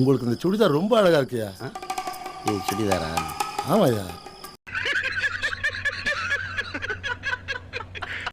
உங்களுக்கு இந்த சுடிதார் ரொம்ப அழகா இருக்கியா? இது சுடிதாரா? ஆமாய்யா.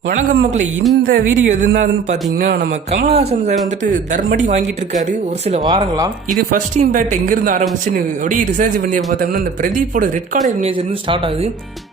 வணக்கம் மக்களே, இந்த வீடியோ எதுனாதுன்னு பார்த்தீங்கன்னா, நம்ம கமல்ஹாசன் சார் வந்துட்டு தர்மடி வாங்கிட்டு இருக்காரு ஒரு சில வாரங்களாம். இது ஃபர்ஸ்ட் இம்பேக்ட் எங்கேருந்து ஆரம்பிச்சுன்னு அப்படியே ரிசர்ச் பண்ணி பார்த்தோம்னா, இந்த பிரதீப்போட ரெட் கார்டு இமேஜ் ஸ்டார்ட் ஆகுது.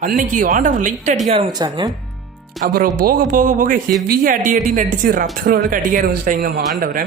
அன்னைக்கு ஆண்டவர் லைட் அடிக்க ஆரம்பிச்சாங்க. அப்புறம் போக போக போக ஹெவியாக அடின்னு அடிச்சு ரத்தரோடுக்கு அடிக்க ஆரம்பிச்சிட்டாங்க நம்ம ஆண்டவரை.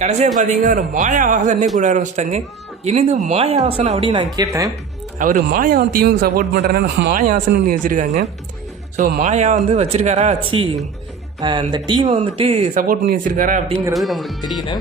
கடைசியாக பார்த்தீங்கன்னா ஒரு மாயாவாசனே கூட ஆரம்பிச்சிட்டாங்க. என்னது மாயாவாசன் அப்படின்னு நான் கேட்டேன். அவர் மாயாவன் டீமுக்கு சப்போர்ட் பண்ணுறேன்னா மாயாவாசன் வச்சுருக்காங்க. ஸோ மாயா வந்து வச்சுருக்காரா, வச்சு அந்த டீமை வந்துட்டு சப்போர்ட் பண்ணி வச்சுருக்காரா அப்படிங்கிறது நம்மளுக்கு தெரியல.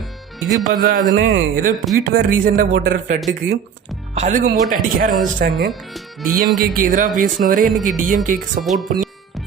இது பார்த்தாதுன்னு ஏதோ ட்வீட் வேறு ரீசெண்டாக போட்டுற ஃப்ளட்டுக்கு அதுக்கும் போட்டு அடிக்க ஆரம்பிச்சிட்டாங்க. டிஎம்கேக்கு எதிராக பேசினவரே இன்றைக்கி டிஎம்கேக்கு சப்போர்ட் பண்ணி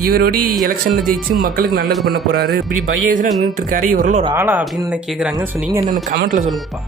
இவரோட எலெக்ஷனில் ஜெயிச்சு மக்களுக்கு நல்லது பண்ண போகிறாரு, இப்படி பையஸில் நின்றுட்டு இருக்காரு, இவரில் ஒரு ஆளா அப்படின்னு கேட்குறாங்க. ஸோ நீங்கள் என்னென்ன கமெண்ட்டில் சொல்லுங்கப்பா.